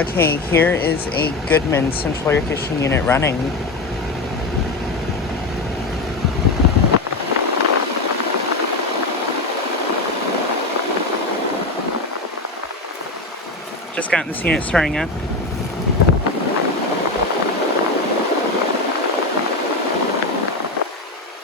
Okay, here is a Goodman central air conditioning unit running. Just got this unit starting up.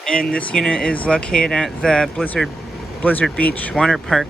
And this unit is located at the Blizzard Beach water park,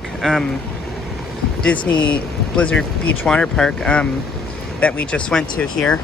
Disney Blizzard Beach water park that we just went to here.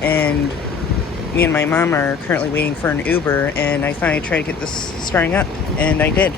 And me and my mom are currently waiting for an Uber, and I thought I'd try to get this starting up, and I did.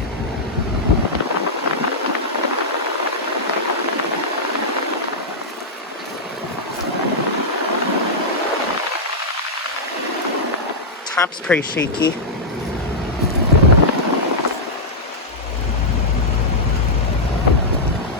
Top's pretty shaky.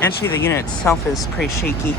Actually, the unit itself is pretty shaky.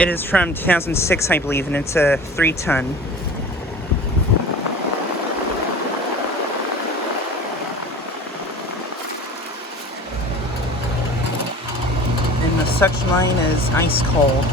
It is from 2006, I believe, and it's a 3-ton. And the suction line is ice cold,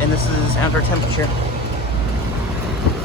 and this is outdoor temperature.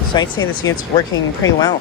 So I'd say this unit's working pretty well.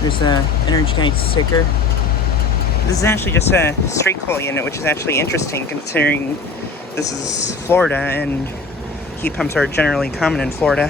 There's a Energy Guide sticker. This is actually just a straight coil unit, which is actually interesting considering this is Florida and heat pumps are generally common in Florida.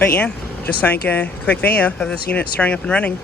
But yeah, just like a quick video of this unit starting up and running.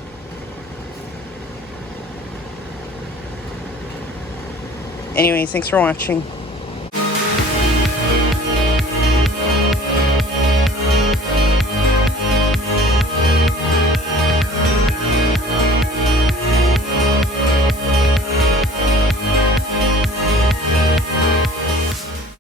Anyways, thanks for watching.